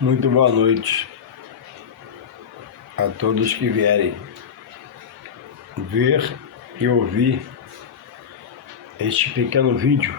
Muito boa noite a todos que vierem ver e ouvir este pequeno vídeo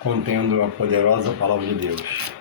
contendo a poderosa Palavra de Deus.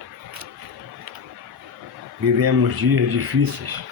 Vivemos dias difíceis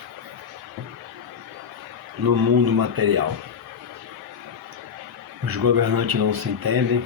no mundo material. Os governantes não se entendem,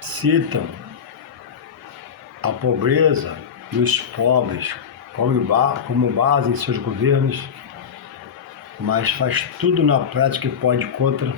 citam a pobreza e os pobres como base em seus governos, mas faz tudo na prática que pode contra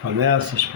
promessas,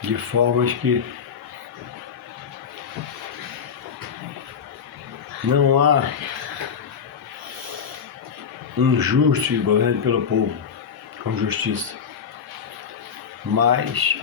de formas que não há um justo que governe pelo povo com justiça, mas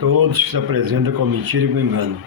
todos que se apresentam com mentira e com engano,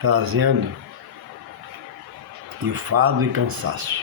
trazendo enfado e cansaço,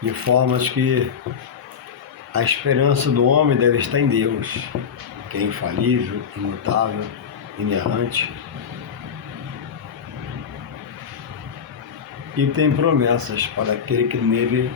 de formas que a esperança do homem deve estar em Deus, que é infalível, imutável, inerrante, e tem promessas para aquele que nele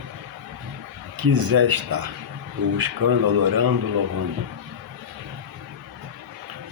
quiser estar, buscando, adorando, louvando.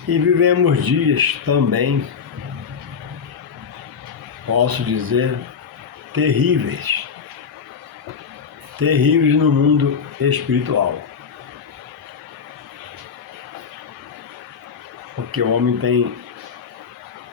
E vivemos dias também, posso dizer, terríveis no mundo espiritual. Porque o homem tem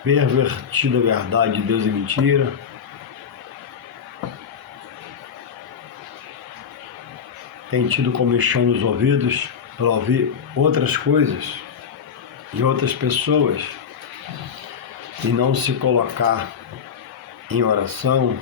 pervertido a verdade de Deus em mentira, tem tido comichão nos ouvidos para ouvir outras coisas e outras pessoas e não se colocar em oração,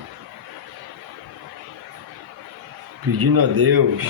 pedindo a Deus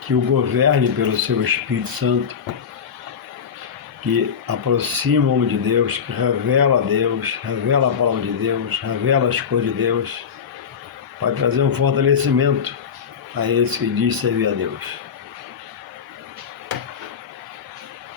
que o governe pelo seu Espírito Santo, que aproxima o homem de Deus, que revela a Deus, revela a palavra de Deus, revela as coisas de Deus, para trazer um fortalecimento a esse que diz servir a Deus.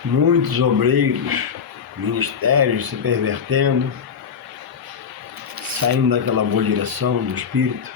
Muitos obreiros, ministérios se pervertendo, saindo daquela boa direção do Espírito.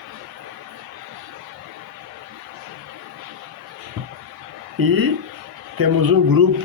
E temos um grupo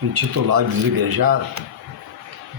intitulado desigrejados,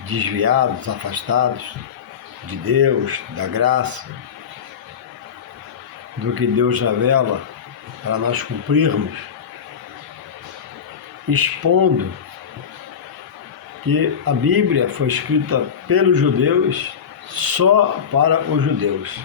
desviados, afastados de Deus, da graça, do que Deus revela para nós cumprirmos, expondo que a Bíblia foi escrita pelos judeus só para os judeus.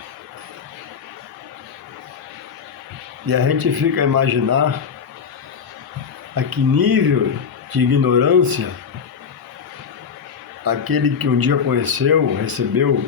E a gente fica a imaginar a que nível de ignorância aquele que um dia conheceu, recebeu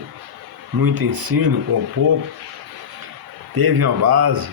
muito ensino ou pouco, teve uma base,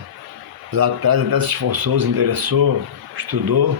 lá atrás até se esforçou, se interessou, estudou,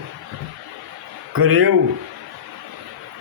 creu,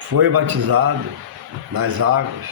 foi batizado nas águas,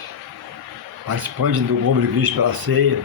participante do corpo de Cristo pela ceia,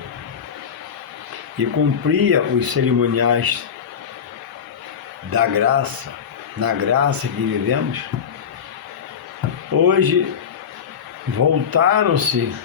e cumpria os cerimoniais da graça, na graça que vivemos. Hoje voltaram-se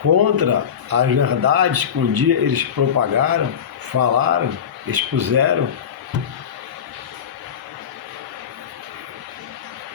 contra as verdades que um dia eles propagaram, falaram, expuseram.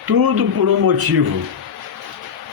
Tudo por um motivo,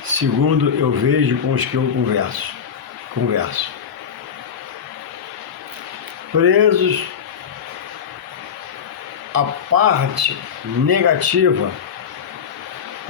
segundo eu vejo com os que eu converso. Presos à parte negativa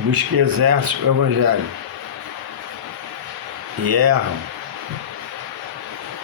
dos que exercem o Evangelho e erram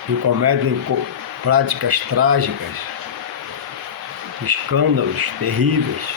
e cometem práticas trágicas, escândalos terríveis.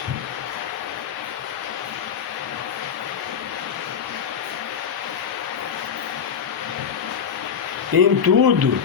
Em tudo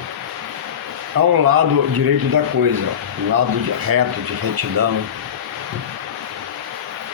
há um lado direito da coisa, um lado reto, de retidão.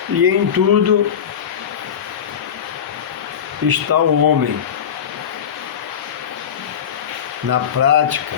E em tudo está o homem na prática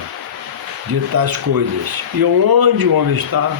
de tais coisas. E onde o homem está?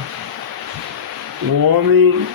O homem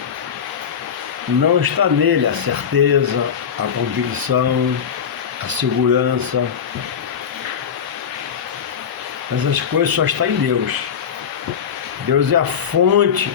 não está nele a certeza, a convicção, a segurança. Essas coisas só estão em Deus. Deus é a fonte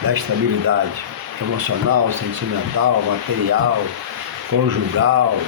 da estabilidade emocional, sentimental, material, conjugal,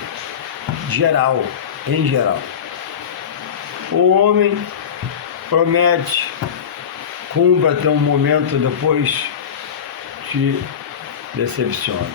geral, em geral. O homem promete, cumpre até um momento, depois te decepciona.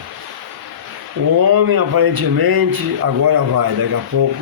O homem aparentemente agora vai, daqui a pouco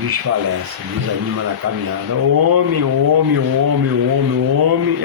desfalece, desanima na caminhada. O homem é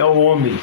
o homem,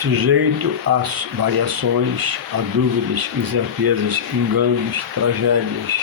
sujeito a variações, a dúvidas, incertezas, enganos, tragédias,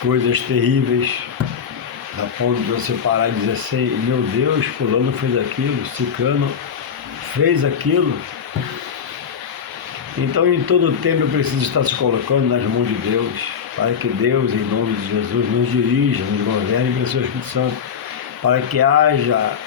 coisas terríveis, a ponto de você parar e dizer assim: meu Deus, fulano fez aquilo, ciclano fez aquilo. Então, em todo tempo, eu preciso estar se colocando nas mãos de Deus, para que Deus, em nome de Jesus, nos dirija, nos governe pelo seu Espírito Santo, para que haja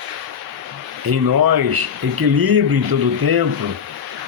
em nós equilíbrio em todo o tempo,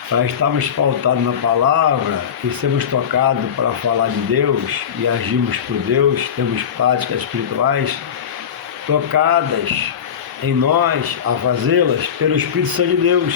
para estarmos pautados na palavra e sermos tocados para falar de Deus e agirmos por Deus, temos práticas espirituais tocadas em nós a fazê-las pelo Espírito Santo de Deus.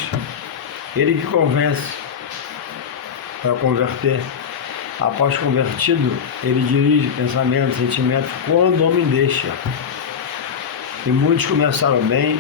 Ele que convence para converter. Após convertido, ele dirige pensamento, sentimento, quando o homem deixa. E muitos começaram bem,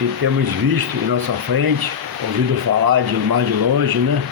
e temos visto em nossa frente, ouvido falar de mais de longe, né?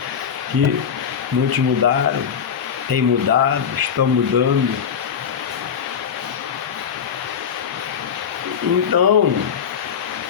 Que muitos mudaram, têm mudado, estão mudando. Então,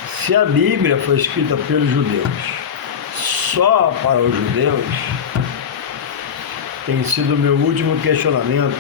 se a Bíblia foi escrita pelos judeus, só para os judeus, tem sido o meu último questionamento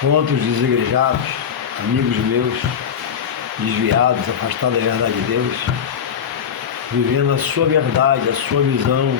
contra os desigrejados, amigos meus, desviados, afastados da verdade de Deus, vivendo a sua verdade, a sua visão,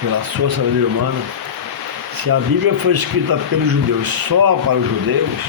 pela sua sabedoria humana. Se a Bíblia foi escrita pelos judeus só para os judeus,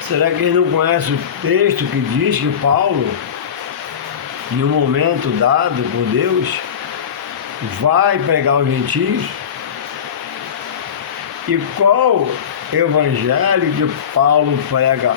será que ele não conhece o texto que diz que Paulo, em um momento dado por Deus, vai pregar aos gentios? E qual evangelho que Paulo prega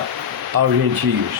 aos gentios?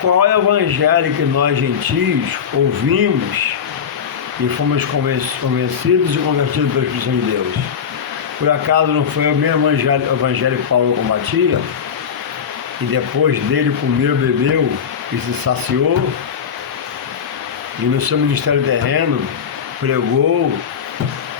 Qual é o evangelho que nós gentios ouvimos e fomos convencidos e convertidos pela Espírito Santo de Deus? Por acaso não foi o mesmo evangelho que Paulo combatia? E depois dele comeu, bebeu e se saciou? E no seu ministério terreno pregou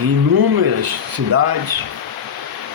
em inúmeras cidades,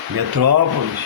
metrópoles,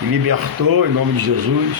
e libertou em nome de Jesus,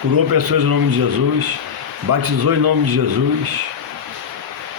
curou pessoas em nome de Jesus, batizou em nome de Jesus,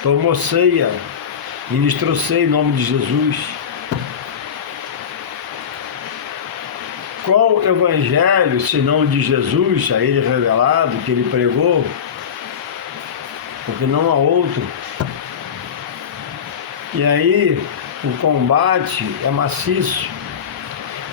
tomou ceia, ministrou ceia em nome de Jesus. Qual evangelho, senão de Jesus, a ele revelado, que ele pregou? Porque não há outro. E aí, o combate é maciço.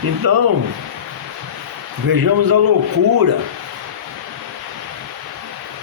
Então, vejamos a loucura.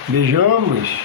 Vejamos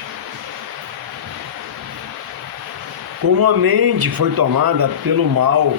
como a mente foi tomada pelo mal,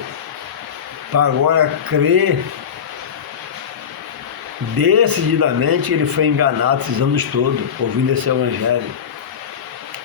para agora crer decididamente que ele foi enganado esses anos todos, ouvindo esse evangelho.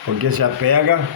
Porque se apega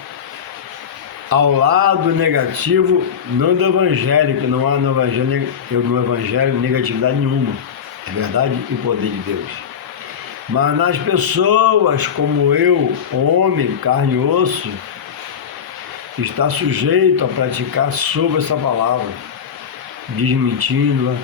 ao lado negativo, não do evangelho, que não há no evangelho negatividade nenhuma. É verdade e poder de Deus. Mas nas pessoas como eu, homem, carne e osso, está sujeito a praticar sobre essa palavra, desmentindo-a,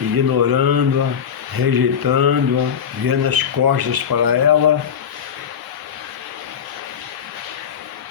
ignorando-a, rejeitando-a, vendo as costas para ela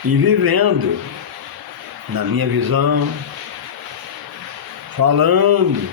e vivendo, na minha visão, falando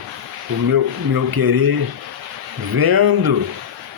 o meu querer, vendo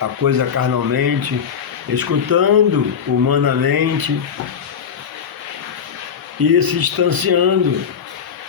a coisa carnalmente, escutando humanamente e se distanciando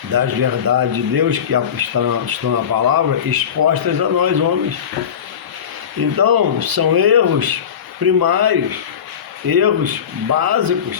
das verdades de Deus que estão na palavra expostas a nós, homens. Então, são erros primários, erros básicos.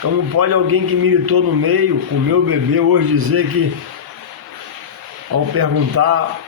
Como pode alguém que militou no meio, comeu, bebeu, hoje dizer que, ao perguntar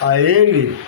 a ele,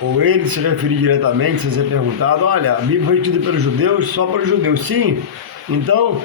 ou ele se referir diretamente, sem ser perguntado, olha, a Bíblia foi escrita pelos judeus, só para os judeus. Sim, então,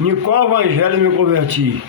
em qual evangelho eu me converti?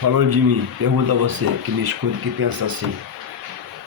Falando de mim, pergunta a você, que me escuta, que pensa assim.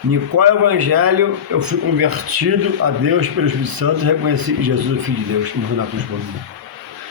Em qual evangelho eu fui convertido a Deus pelo Espírito Santo e reconheci que Jesus é o Filho de Deus, que morreu na cruz por mim?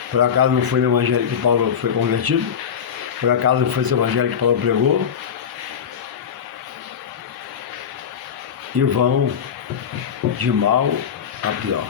Por acaso não foi no evangelho que Paulo foi convertido? Por acaso não foi esse evangelho que Paulo pregou? E vão de mal a pior.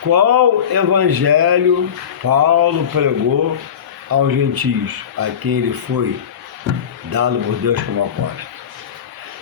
Qual evangelho Paulo pregou aos gentios, a quem ele foi dado por Deus como apóstolo?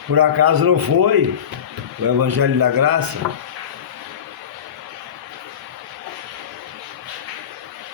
Por acaso não foi o evangelho da graça?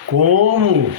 Como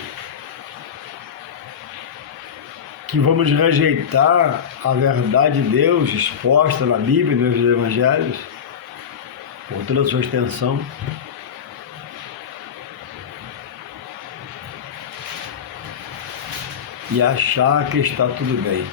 que vamos rejeitar a verdade de Deus exposta na Bíblia e nos evangelhos, por toda a sua extensão? E achar que está tudo bem.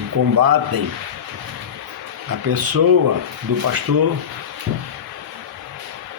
E combatem a pessoa do pastor,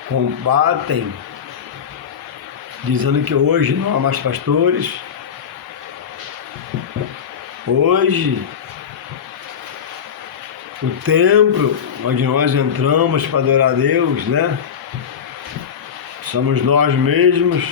combatem dizendo que hoje não há mais pastores, hoje o templo onde nós entramos para adorar a Deus, né? Somos nós mesmos,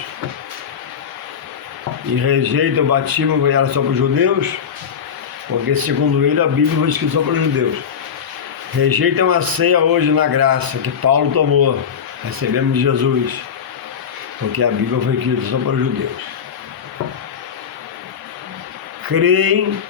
e rejeita o batismo que era só para os judeus, porque segundo ele a Bíblia foi escrita só para os judeus. Rejeitam a ceia hoje na graça que Paulo tomou, recebemos de Jesus, porque a Bíblia foi escrita só para os judeus. Creem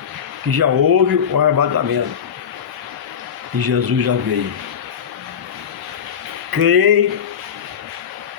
que já houve o arrebatamento e Jesus já veio. Creem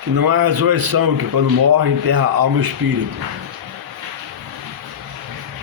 que não há ressurreição, que quando morre enterra alma e espírito.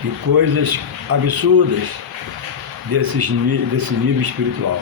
E coisas absurdas desse nível espiritual.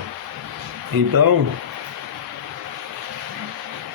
Então,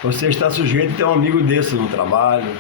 você está sujeito a ter um amigo desse no trabalho,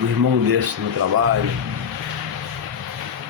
um irmão desse no trabalho,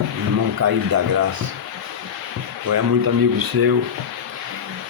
um irmão caído da graça, ou é muito amigo seu,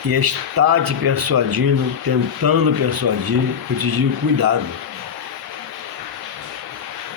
e está te persuadindo, tentando persuadir, eu te digo, cuidado.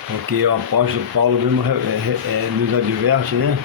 Porque o apóstolo Paulo mesmo nos adverte, né?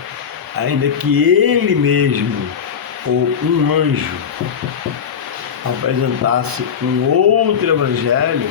Ainda que ele mesmo, ou um anjo, apresentasse um outro evangelho,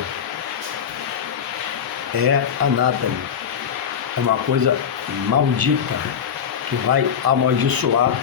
é anátema. É uma coisa maldita, que vai amaldiçoar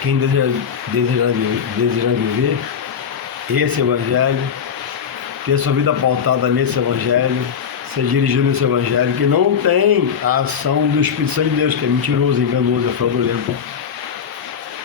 quem desejar viver esse evangelho, ter sua vida pautada nesse evangelho, ser dirigido nesse evangelho, que não tem a ação do Espírito Santo de Deus, que é mentiroso, enganoso, é fraudulento.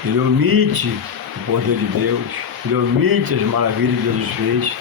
Ele omite o poder de Deus, ele omite as maravilhas que Jesus fez,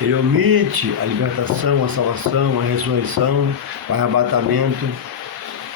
ele omite a libertação, a salvação, a ressurreição, o arrebatamento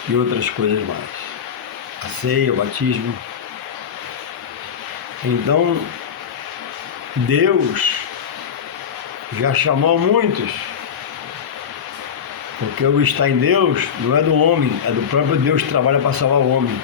e outras coisas mais. A ceia, o batismo. Então, Deus já chamou muitos, porque o estar em Deus não é do homem, é do próprio Deus que trabalha para salvar o homem.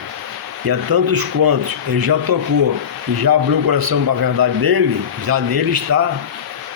E a tantos quantos ele já tocou e já abriu o coração para a verdade dele, já nele está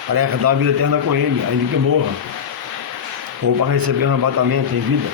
para herdar a vida eterna com ele, ainda que morra, ou para receber um arrebatamento em vida,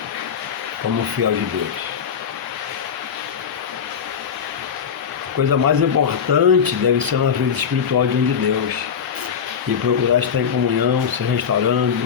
como fiel de Deus. A coisa mais importante deve ser uma vida espiritual diante de Deus, e procurar estar em comunhão, se restaurando,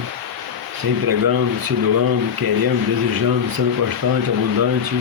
se entregando, se doando, querendo, desejando, sendo constante, abundante,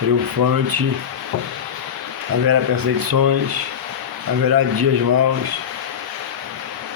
triunfante. Haverá perseguições, haverá dias maus,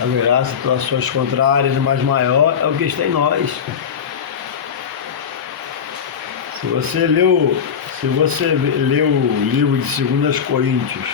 haverá situações contrárias, mas maior é o que está em nós. Se você leu o livro de 2 Coríntios,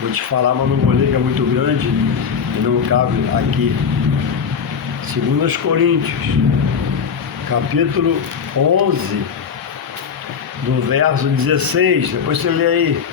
Vou te falar, mas não vou ler, que é muito grande e não cabe aqui. 2 Coríntios, capítulo 11, do verso 16, depois você lê aí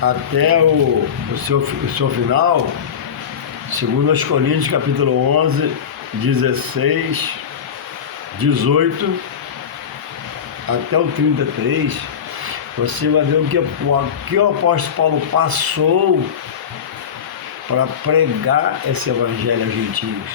até o seu final. 2 Coríntios, capítulo 11, 16, 18 até o 33, você vai ver o que o apóstolo Paulo passou para pregar esse evangelho aos gentios,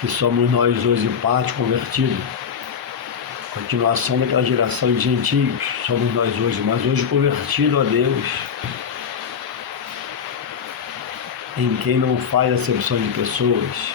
que somos nós hoje em parte convertidos, continuação daquela geração de gentios, somos nós hoje, mas hoje convertidos a Deus, em quem não faz acepção de pessoas,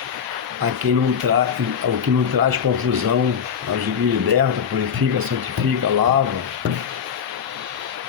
o que não traz confusão, mas o que liberta, purifica, santifica, lava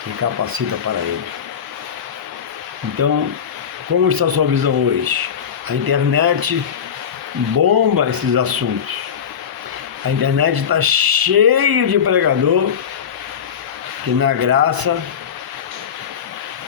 e capacita para ele. Então, como está a sua visão hoje? A internet bomba esses assuntos. A internet está cheio de pregador que na graça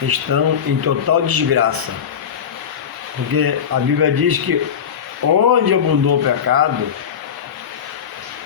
estão em total desgraça. Porque a Bíblia diz que onde abundou o pecado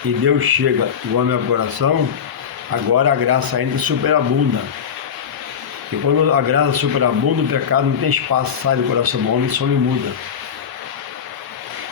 e Deus chega e o homem ao coração, agora a graça ainda superabunda. E quando a graça superabunda, o pecado não tem espaço, sai do coração do homem e só me muda.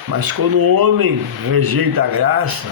Mas quando o homem rejeita a graça,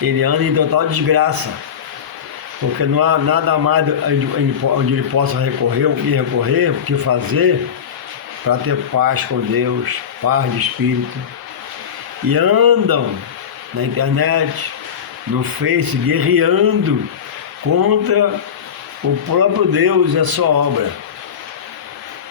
ele anda em total desgraça. Porque não há nada mais onde ele possa recorrer, o que fazer para ter paz com Deus, paz de espírito. E andam na internet, no Face, guerreando contra o próprio Deus e a sua obra.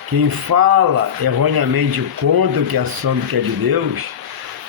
Quem fala erroneamente contra o que é santo, que é de Deus,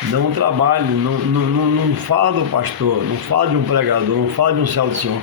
não trabalha, não fala do pastor, não fala de um pregador, não fala de um céu do Senhor.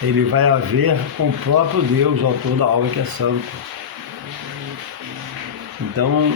Ele vai a ver com o próprio Deus, o autor da obra, que é santo. Então,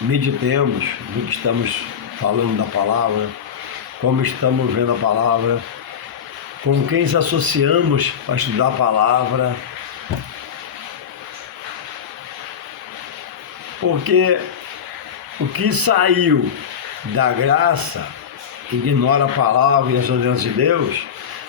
meditemos no que estamos falando da palavra, como estamos vendo a palavra, com quem se associamos para estudar a palavra. Porque o que saiu da graça, ignora a palavra e as ordenanças de Deus,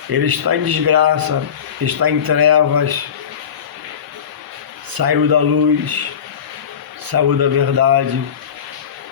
ele está em desgraça, está em trevas, saiu da luz, saiu da verdade,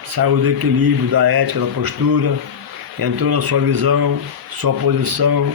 saiu do equilíbrio, da ética, da postura, entrou na sua visão, sua posição,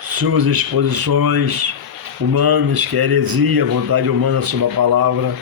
suas exposições humanas, que é heresia, vontade humana sobre a palavra.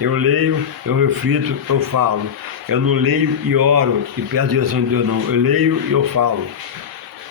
Eu leio, eu reflito, eu falo. Eu não leio e oro e peço a direção de Deus, não. Eu leio e eu falo.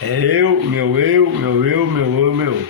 É eu, meu eu, meu eu, meu eu, meu.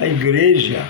A igreja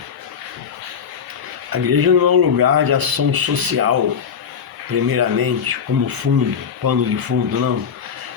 não é um lugar de ação social, primeiramente, como fundo, pano de fundo, não.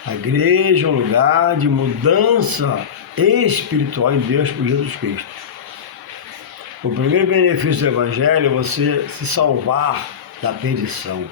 A igreja é um lugar de mudança espiritual em Deus por Jesus Cristo. O primeiro benefício do Evangelho é você se salvar da perdição.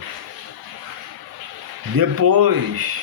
Depois,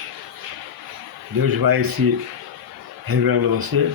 Deus vai se revelando a você,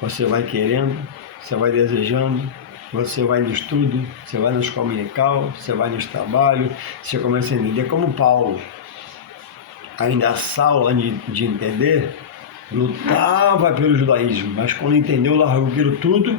você vai querendo, você vai desejando, você vai no estudo, você vai na escola dominical, você vai nos trabalhos, você começa a entender. Como Paulo, ainda Saulo, de entender, lutava pelo judaísmo, mas quando entendeu, largou aquilo tudo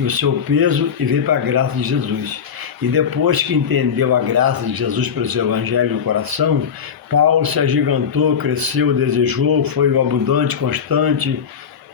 e o seu peso e veio para a graça de Jesus. E depois que entendeu a graça de Jesus pelo seu evangelho no coração, Paulo se agigantou, cresceu, desejou, foi abundante, constante,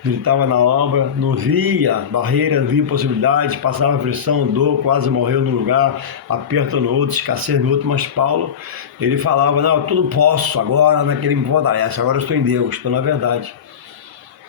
militava na obra, não via barreira, não via possibilidade, passava pressão, dor, quase morreu no lugar, aperto no outro, escassez no outro, mas Paulo, ele falava, não, eu tudo posso, agora naquele me fortalece, agora eu estou em Deus, estou na verdade.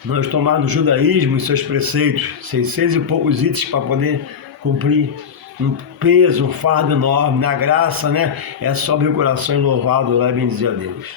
Não estou mais no judaísmo e seus preceitos, 600 e poucos itens para poder cumprir. Um peso, um fardo enorme, na graça, né? É sobre o coração louvado, lá e bendizer a Deus.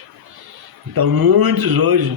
Então muitos hoje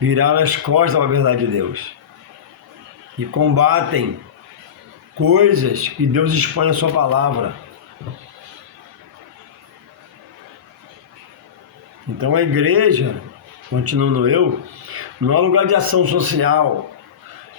viraram as costas para a verdade de Deus e combatem coisas que Deus expõe na sua palavra. Então a igreja, continuando eu, não é lugar de ação social.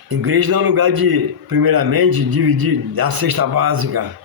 Igreja não é lugar de, primeiramente, dividir a cesta básica,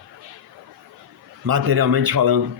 materialmente falando.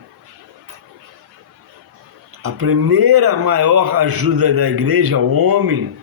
A primeira maior ajuda da igreja ao homem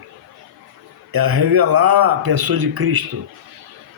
é revelar a pessoa de Cristo.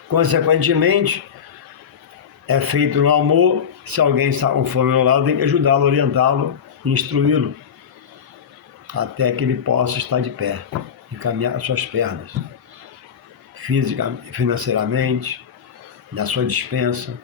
Consequentemente, é feito no amor. Se alguém está com fome ao meu lado, tem que ajudá-lo, orientá-lo, instruí-lo, até que ele possa estar de pé e caminhar as suas pernas, física, financeiramente, na sua despensa.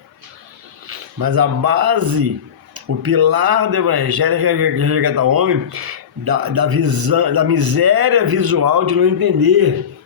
Mas a base, o pilar do evangelho é resgatar o homem da visão, da miséria visual de não entender,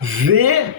ver,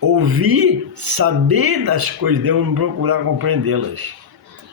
ouvir, saber das coisas de Deus, não procurar compreendê-las,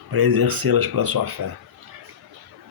para exercê-las pela sua fé,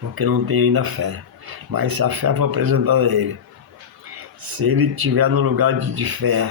porque não tem ainda fé. Mas se a fé for apresentada a ele, se ele estiver no lugar de fé,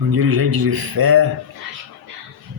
um dirigente de fé,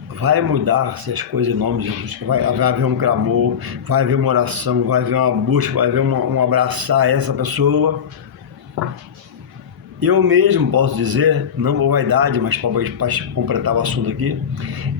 vai mudar-se as coisas em nome de Jesus. Vai haver um clamor, vai haver uma oração, vai haver uma busca, vai haver um abraçar essa pessoa. Eu mesmo posso dizer, não por vaidade, mas para completar o assunto aqui,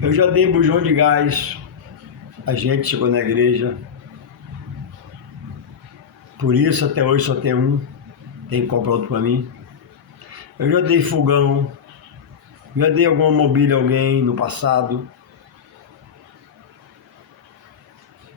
eu já dei bujão de gás, a gente chegou na igreja, por isso até hoje só tem um, tem que comprar outro para mim. Eu já dei fogão, já dei alguma mobília a alguém no passado.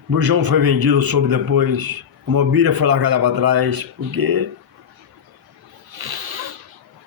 O bujão foi vendido, eu soube depois. A mobília foi largada para trás, porque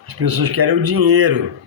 as pessoas querem o dinheiro.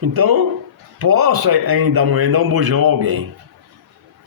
Então, posso ainda amanhã dar um bujão a alguém,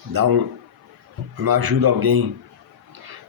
dar uma ajuda a alguém,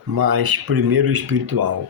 mas primeiro o espiritual.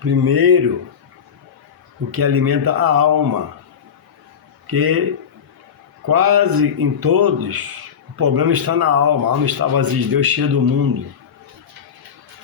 Primeiro, o que alimenta a alma, que quase em todos o problema está na alma. A alma está vazia de Deus, cheia do mundo,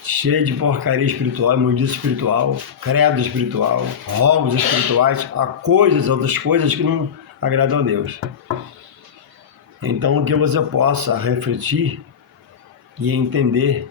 cheia de porcaria espiritual, imundícia espiritual, credo espiritual, roubos espirituais, há coisas, outras coisas que não agradam a Deus. Então, que você possa refletir e entender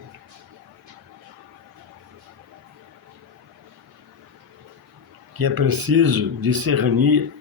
que é preciso discernir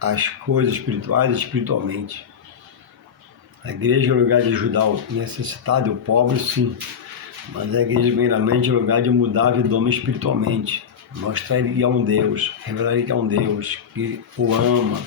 as coisas espirituais espiritualmente. A igreja é o lugar de ajudar o necessitado e o pobre, sim, mas a igreja, primeiramente, é o lugar de mudar a vida do homem espiritualmente, mostrar ele que é um Deus, revelar ele que é um Deus que o ama,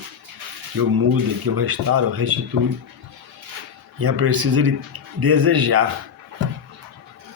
que o muda, que o restaura, o restitui. E é preciso ele desejar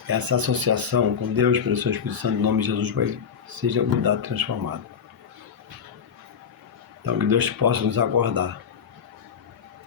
essa associação com Deus, pelo seu Espírito Santo, em nome de Jesus, para ele seja mudado, transformado. Então, que Deus possa nos acordar.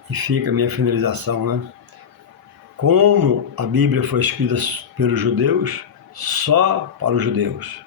E fica a minha finalização, né? Como a Bíblia foi escrita pelos judeus, só para os judeus.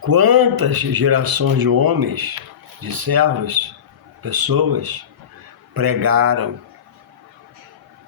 Quantas gerações de homens, de servos, pessoas, pregaram,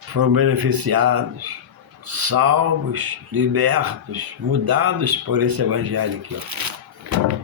foram beneficiados, salvos, libertos, mudados por esse evangelho aqui, ó,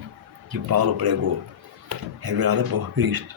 que Paulo pregou, revelado por Cristo.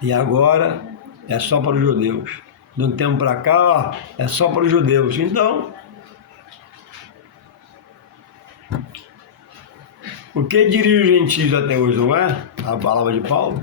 E agora é só para os judeus. De um tempo para cá, ó, é só para os judeus. Então, o que dirige os gentios até hoje, não é? A palavra de Paulo.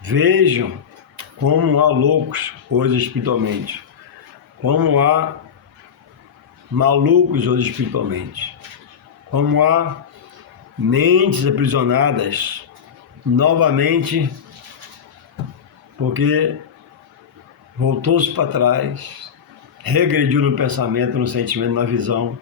Vejam como há loucos hoje espiritualmente, como há malucos hoje espiritualmente, como há mentes aprisionadas novamente, porque voltou-se para trás, regrediu no pensamento, no sentimento, na visão,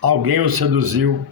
alguém o seduziu,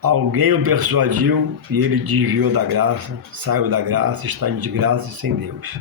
alguém o persuadiu e ele desviou da graça, saiu da graça, está em desgraça e sem Deus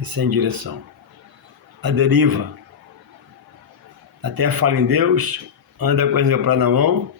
e sem direção. A deriva, até fala em Deus, anda com o exemplar na mão,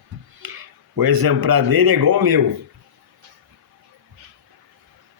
o exemplar dele é igual ao meu.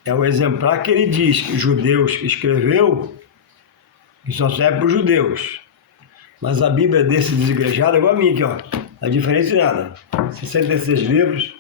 É o exemplar que ele diz que os judeus escreveu, que só serve para os judeus. Mas a Bíblia desse desigrejado é igual a mim aqui, ó. A diferença é nada. 66 livros,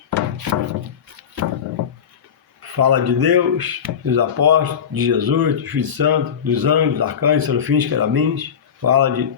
fala de Deus, dos apóstolos, de Jesus, do Espírito Santo, dos anjos, dos arcanjos, serafins, querubins. Fala de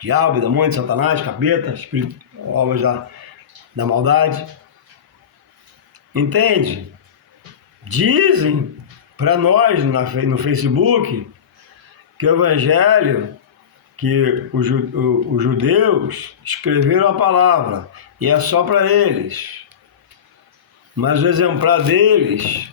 diabo, demônio, satanás, capeta, espírito, obras da maldade. Entende? Dizem para nós no Facebook que o Evangelho, que os judeus escreveram a palavra e é só para eles. Mas o exemplar deles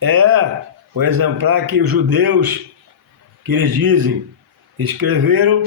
é o exemplar que os judeus, que eles dizem, escreveram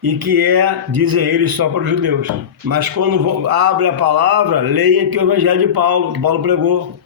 e que dizem eles, só para os judeus. Mas quando abre a palavra, leia que o Evangelho de Paulo, Paulo pregou.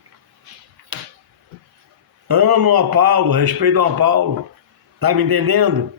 Amam a Paulo, respeitam a Paulo. Tá me entendendo?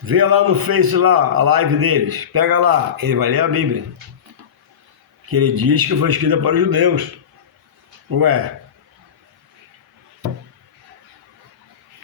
Vê lá no Face, lá, a live deles. Pega lá, ele vai ler a Bíblia. Que ele diz que foi escrita para os judeus. Ué.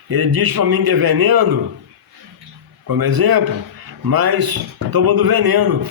Ele diz para mim que é veneno, como exemplo, mas tomando veneno.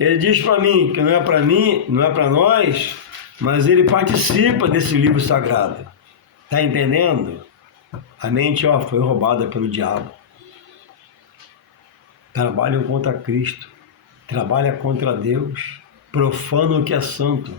Ele diz para mim que não é para mim, não é para nós, mas ele participa desse livro sagrado. Tá entendendo? A mente, foi roubada pelo diabo. Trabalham contra Cristo. Trabalha contra Deus. Profanam o que é santo.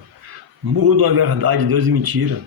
Mudam a verdade de Deus em mentira.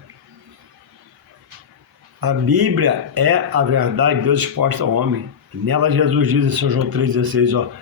A Bíblia é a verdade de Deus exposta ao homem. Nela Jesus diz em São João 3,16,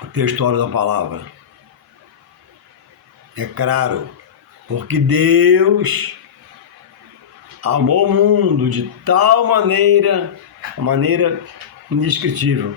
o textuário da palavra. É claro, porque Deus amou o mundo de tal maneira, a maneira indescritível,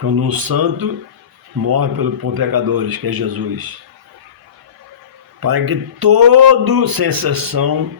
quando um santo morre por pecadores, que é Jesus, para que todo, sem exceção,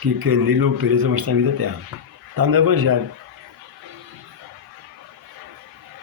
que crê nele não pereça, mas tenha vida eterna. Está no Evangelho.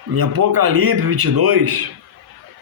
Em Apocalipse 22,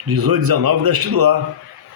18, 19, está escrito lá.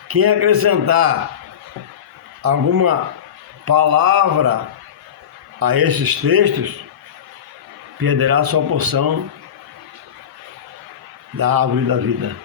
Quem acrescentar alguma palavra a esses textos, perderá sua porção da árvore da vida.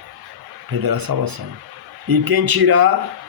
Perderá a salvação. E quem tirar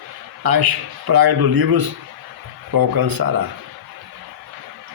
as pragas do livro o alcançará.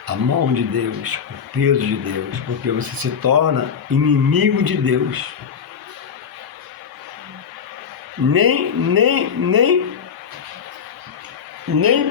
A mão de Deus, o peso de Deus, porque você se torna inimigo de Deus. Nem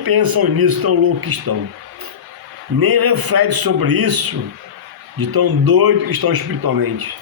pensam nisso, tão loucos que estão. Nem refletem sobre isso, de tão doidos que estão espiritualmente.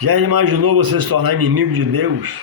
Já imaginou você se tornar inimigo de Deus?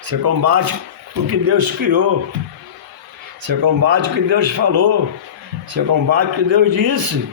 Você combate o que Deus criou. Você combate o que Deus falou. Você combate o que Deus disse.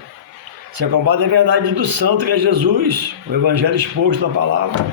Você combate a verdade do santo, que é Jesus, o Evangelho exposto na palavra.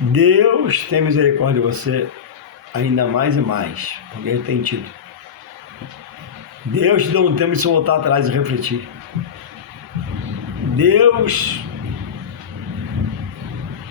Deus tem misericórdia de você ainda mais e mais, porque Ele tem tido. Deus te deu um tempo de se voltar atrás e refletir. Deus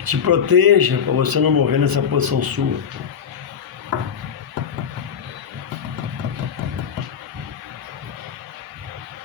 te proteja para você não morrer nessa posição sua.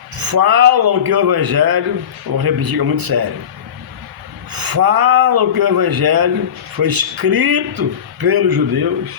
Falam que o Evangelho, vou repetir que é muito sério, falam que o Evangelho foi escrito pelos judeus,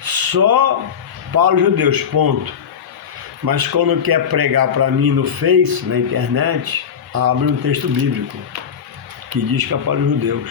só para os judeus, ponto. Mas quando quer pregar para mim no Face, na internet, abre um texto bíblico que diz que é para os judeus.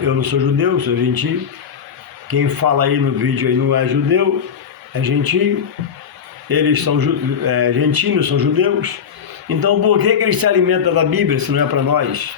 Eu não sou judeu, sou gentio. Quem fala aí no vídeo aí não é judeu, é gentio. Eles são gentios, são judeus. Então por que eles se alimentam da Bíblia se não é para nós?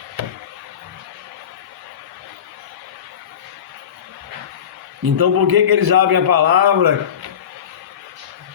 Então por que eles abrem a palavra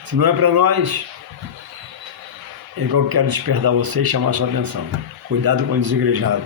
se não é para nós? É que eu quero despertar você e chamar a sua atenção. Cuidado com o desigrejado,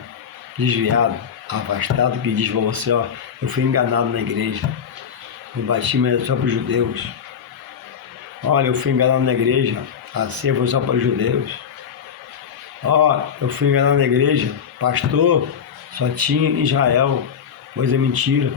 desviado, afastado, que diz para você, eu fui enganado na igreja. O batismo é só para os judeus. Olha, eu fui enganado na igreja, a ceia foi só para os judeus. Eu fui enganado na igreja, pastor, só tinha em Israel, coisa mentira.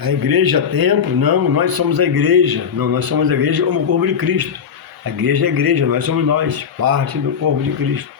A igreja, templo, não, nós somos a igreja. Não, nós somos a igreja como o corpo de Cristo. A igreja é a igreja, nós somos nós, parte do corpo de Cristo.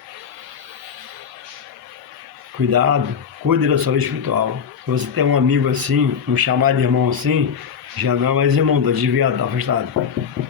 Cuidado, cuide da sua vida espiritual. Se você tem um amigo assim, um chamado de irmão assim, já não é mais irmão, está desviado, está afastado,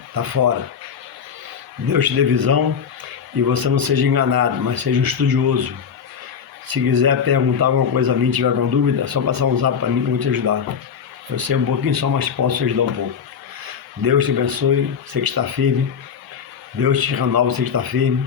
está fora. Deus te dê visão e você não seja enganado, mas seja um estudioso. Se quiser perguntar alguma coisa a mim, tiver alguma dúvida, é só passar um zap para mim que eu vou te ajudar. Eu sei um pouquinho só, mas posso te ajudar um pouco. Deus te abençoe, você que está firme. Deus te renova, você que está firme.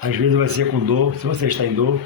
Às vezes vai ser com dor, se você está em dor.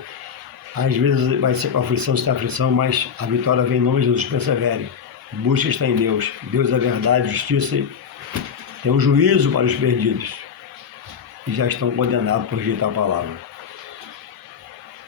Às vezes vai ser com aflição, se está aflição, mas a vitória vem em nome de Jesus. Persevere. Busca estar em Deus. Deus é verdade, justiça. Tem um juízo para os perdidos. E já estão condenados por rejeitar a palavra.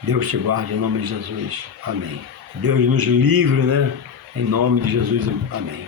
Deus te guarde em nome de Jesus. Amém. Deus nos livre, né? Em nome de Jesus. Amém.